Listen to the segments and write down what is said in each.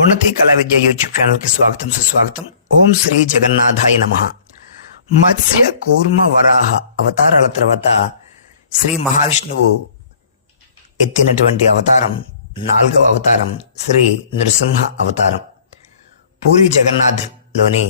ఉన్నతి కళా విద్య యూట్యూబ్ ఛానల్కి స్వాగతం సుస్వాగతం. ఓం శ్రీ జగన్నాథాయ నమః. మత్స్య కూర్మ వరాహ అవతారాల తర్వాత శ్రీ మహావిష్ణువు ఎత్తినటువంటి అవతారం 4వ అవతారం శ్రీ నృసింహ అవతారం. పూరి జగన్నాథ్లోని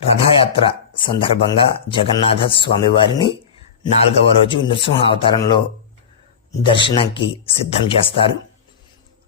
రథయాత్ర సందర్భంగా జగన్నాథ స్వామివారిని 4వ రోజు నృసింహ అవతారంలో దర్శనానికి సిద్ధం చేస్తారు.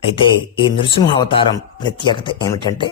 అయితే ఈ నృసింహ అవతారం ప్రత్యేకత ఏమిటంటే,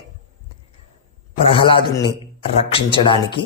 ప్రహ్లాదుని రక్షించడానికి,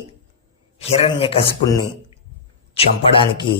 హిరణ్యకశిపుణ్ణి చంపడానికి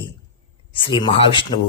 శ్రీ మహావిష్ణువు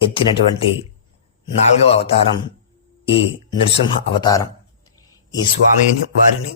ఎత్తినటువంటి 4వ అవతారం ఈ నృసింహ అవతారం. ఈ స్వామిని వారిని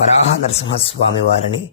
వరాహ నరసింహస్వామి వారిని,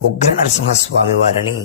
ఉగ్ర నరసింహస్వామి వారిని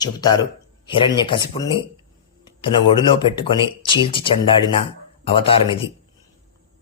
చెబుతారు. హిరణ్యకశిపుణ్ణి తన ఒడిలో పెట్టుకొని చీల్చి చెండాడిన అవతారం ఇది.